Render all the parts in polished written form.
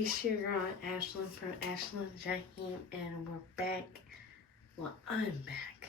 It's your girl Ashlyn from ashlandd.alonaa, and we're back. Well, I'm back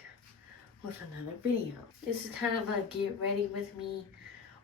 with another video. This is kind of a get ready with me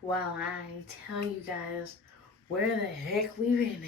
while I tell you guys where the heck we've been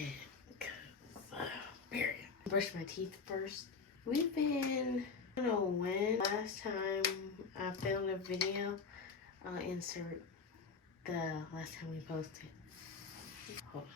at. Period. Brush my teeth first. We've been, I don't know when. Last time I filmed a video, I'll insert the last time we posted. Hold on.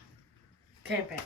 Okay, I'm back.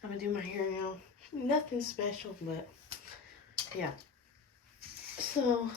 I'm gonna do my hair now. Nothing special, but yeah. So,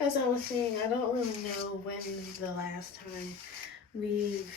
as I was saying, I don't really know when the last time we've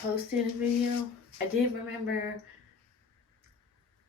posted a video. I did remember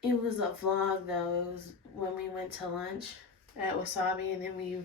it was a vlog though. It was when we went to lunch at Wasabi and then we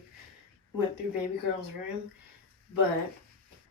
went through baby girl's room. But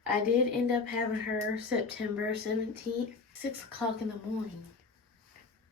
I did end up having her September 17th, 6 o'clock in the morning.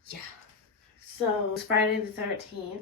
Yeah. So it was Friday the 13th.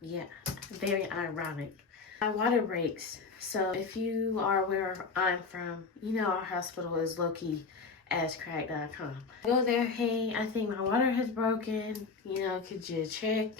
Yeah. Very ironic. My water breaks. So if you are where I'm from, you know our hospital is low-key ashcrack.com. Go there, hey, I think my water has broken. You know, could you check,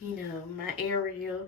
my area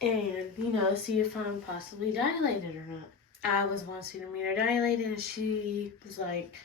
and, see if I'm possibly dilated or not. I was 1 centimeter dilated and she was like,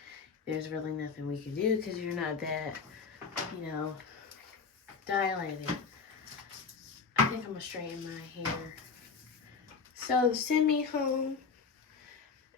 there's really nothing we can do because you're not that, dilated. I think I'm gonna straighten my hair. So send me home,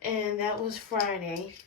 and that was Friday.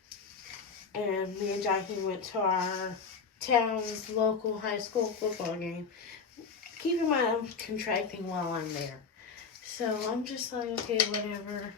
And me and Jackie went to our town's local high school football game. Keep in mind, I'm contracting while I'm there. So I'm just like, okay, whatever.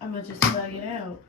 I'm gonna just slug it out.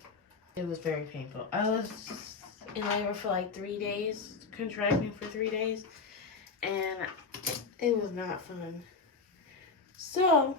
It was very painful. I was in labor for like 3 days, contracting for 3 days, and it was not fun. So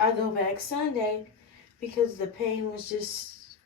I go back Sunday because the pain was just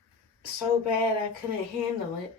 so bad I couldn't handle it,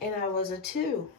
and I was a 2.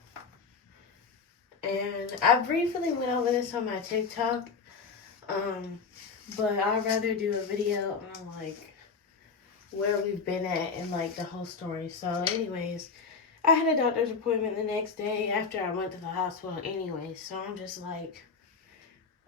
And I briefly went over this on my TikTok, but I'd rather do a video on like where we've been at and like the whole story. So anyways, I had a doctor's appointment the next day after I went to the hospital anyway. So I'm just like,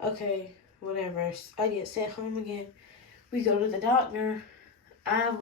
okay, whatever. I get sent home again. We go to the doctor. I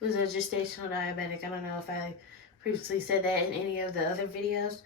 was a gestational diabetic. I don't know if I previously said that in any of the other videos.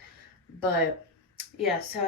But yeah, so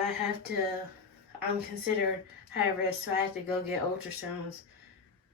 I'm considered high risk. So I have to go get ultrasounds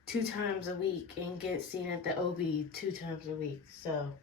2 times a week and get seen at the OB 2 times a week. So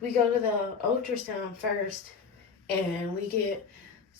we go to the ultrasound first and we get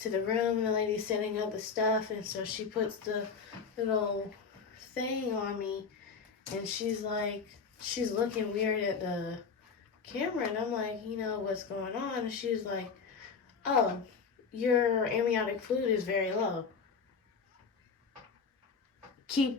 to the room and the lady's setting up the stuff, and so she puts the little thing on me and she's looking weird at the camera, and I'm like, what's going on? And she's like, oh, your amniotic fluid is very low.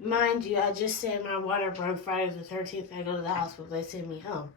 Mind you, I just said my water broke Friday the 13th. I go to the hospital. They send me home.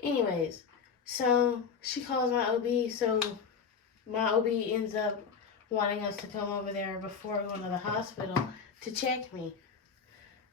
Anyways, so she calls my OB. So my OB ends up wanting us to come over there before going to the hospital to check me.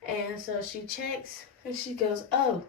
And so she checks and she goes, oh,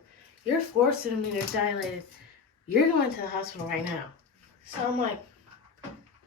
you're 4 centimeters dilated. You're going to the hospital right now. So I'm like,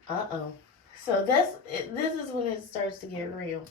uh-oh. So this is when it starts to get real.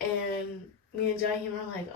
And me and Jahim are like,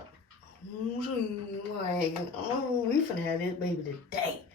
we finna have this baby today.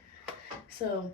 So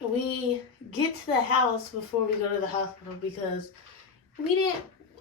we get to the house before we go to the hospital because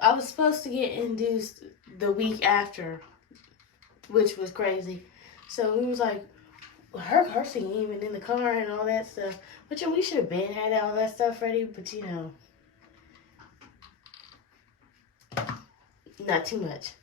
I was supposed to get induced the week after, which was crazy. So we was like, her cursing even in the car and all that stuff. Which we should have been had all that stuff ready, but not too much.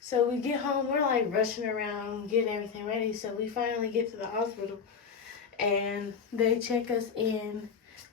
So we get home, we're like rushing around, getting everything ready. So we finally get to the hospital and they check us in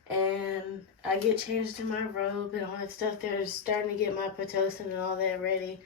and I get changed in my robe and all that stuff. They're starting to get my Pitocin and all that ready,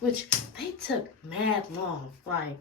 which they took mad long. I'm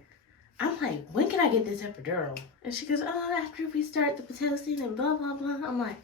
like, when can I get this epidural? And she goes, oh, after we start the Pitocin and blah, blah, blah. I'm like,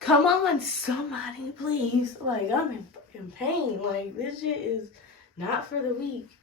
come on, somebody, please. I'm in fucking pain. This shit is not for the weak.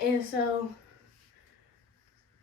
And so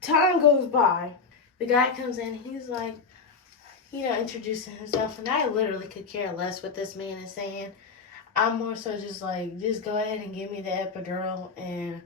time goes by. The guy comes in, he's like, introducing himself, and I literally could care less what this man is saying. I'm more so just like, just go ahead and give me the epidural and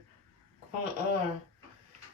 come on.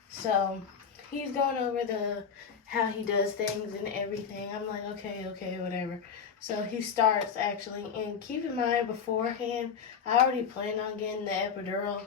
So he's going over how he does things and everything. I'm like, okay, whatever. So he starts actually, and keep in mind beforehand, I already planned on getting the epidural,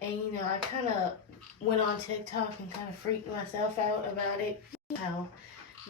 and I kind of went on TikTok and kind of freaked myself out about it. How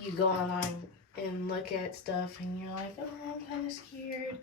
you go online and look at stuff, and you're like, oh, I'm kind of scared,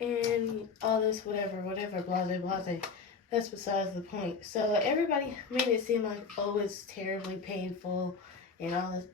and all this, whatever, blase. That's besides the point. So everybody made it seem like, oh, it's terribly painful and all this.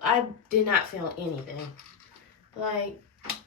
I did not feel anything. Like,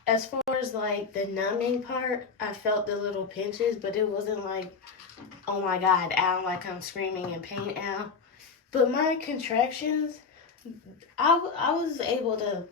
as far as like the numbing part, I felt the little pinches, but it wasn't like, oh my God, ow, like I'm screaming in pain, ow. But my contractions, I was able to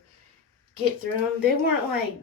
get through them. They weren't like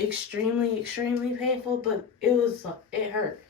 extremely painful, but it hurt.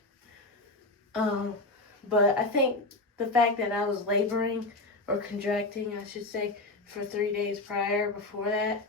But I think the fact that I was laboring or contracting, I should say, for 3 days prior before that,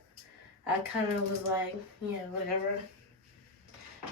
I kind of was like, yeah, whatever.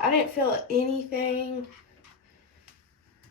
I didn't feel anything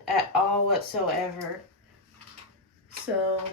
at all whatsoever. So,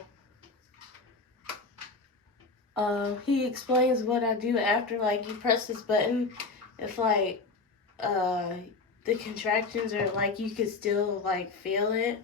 he explains what I do after, like, you press this button. It's like, the contractions are like, you could still, like, feel it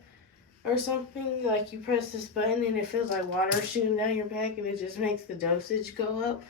or something. Like, you press this button and it feels like water shooting down your back, and it just makes the dosage go up.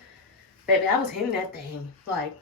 Baby, I was hitting that thing. Like,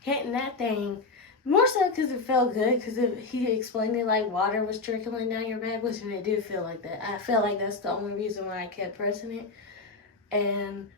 hitting that thing. More so because it felt good, because he explained it like water was trickling down your back, which it did feel like that. I felt like that's the only reason why I kept pressing it. And,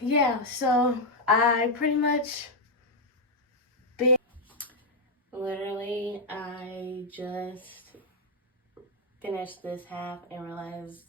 yeah, so I pretty much literally, I just finished this half and realized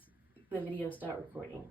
the video stopped recording.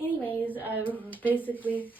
Anyways, I basically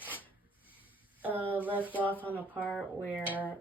left off on the part where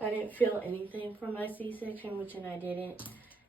I didn't feel anything from my C-section, which I didn't,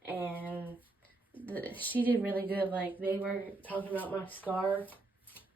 and she did really good. Like, they were talking about my scar,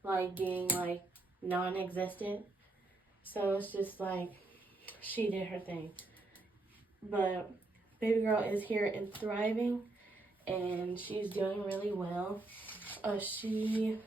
like, being, like, non-existent, so it's just, like, she did her thing. But baby girl is here and thriving, and she's doing really well. She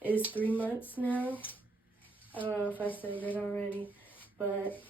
is 3 months now. I don't know if I said it already, but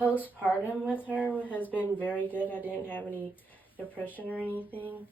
postpartum with her has been very good. I didn't have any depression or anything.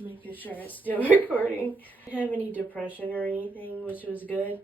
Making sure it's still recording. I didn't have any depression or anything, which was good.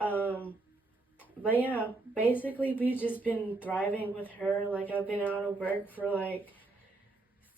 But yeah, basically we've just been thriving with her. Like, I've been out of work for like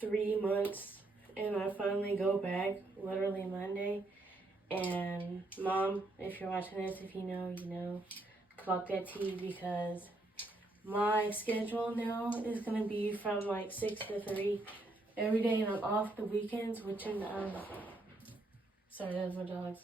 3 months, and I finally go back literally Monday. And Mom, if you're watching this, if you know, clock that T, because my schedule now is gonna be from like 6 to 3 every day, and I'm off the weekends, which sorry, that's my dogs.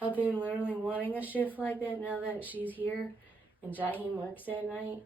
I've been literally wanting a shift like that now that she's here and Jaheim works at night.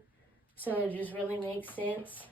So it just really makes sense,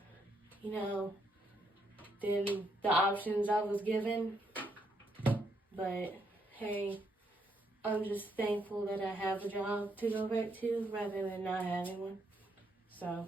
than the options I was given. But hey, I'm just thankful that I have a job to go back to rather than not having one. So,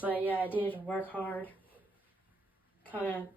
but yeah, I did work hard, kind of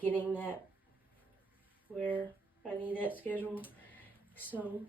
getting that where I need that schedule. So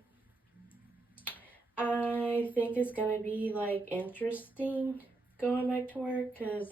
I think it's gonna be like interesting going back to work, because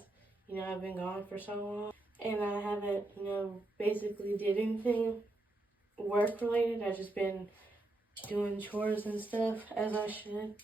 I've been gone for so long and I haven't basically did anything work related. I've just been doing chores and stuff as I should.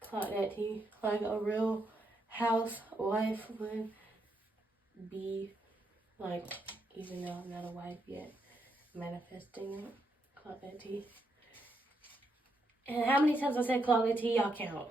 Clock that T, like a real housewife would be, like, even though I'm not a wife yet, manifesting it. Clock that T. And how many times I said clock that T, y'all count?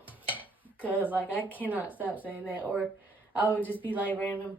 Because, like, I cannot stop saying that, or I would just be, like, random.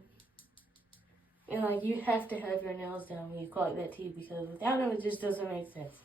And, like, you have to have your nails done when you clock that T, because without them, it just doesn't make sense.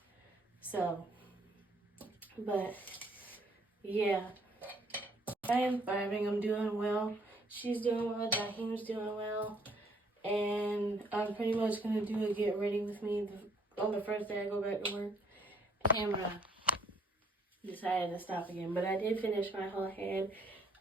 So, but, yeah. I am thriving. I'm doing well. She's doing well. Jaheem's doing well. And I'm pretty much going to do a get ready with me on the first day I go back to work. Camera decided to stop again. But I did finish my whole head.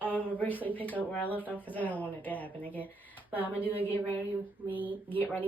I'm going to briefly pick up where I left off because I don't want it to happen again. But I'm going to do a get ready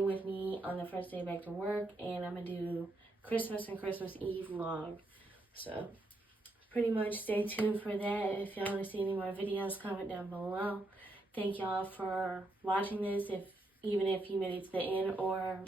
with me on the first day back to work. And I'm going to do Christmas and Christmas Eve vlog. So pretty much stay tuned for that. If y'all want to see any more videos, comment down below. Thank y'all for watching this, even if you made it to the end or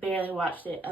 barely watched it,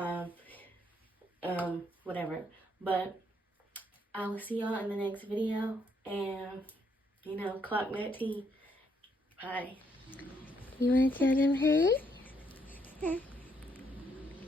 whatever. But I will see y'all in the next video, and you know, clock that tea. Bye. You want to tell them hey?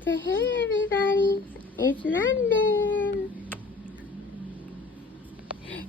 Say hey, everybody. It's London.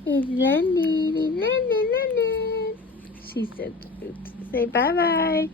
It's London. It's London, London. She's so cute. Say bye-bye.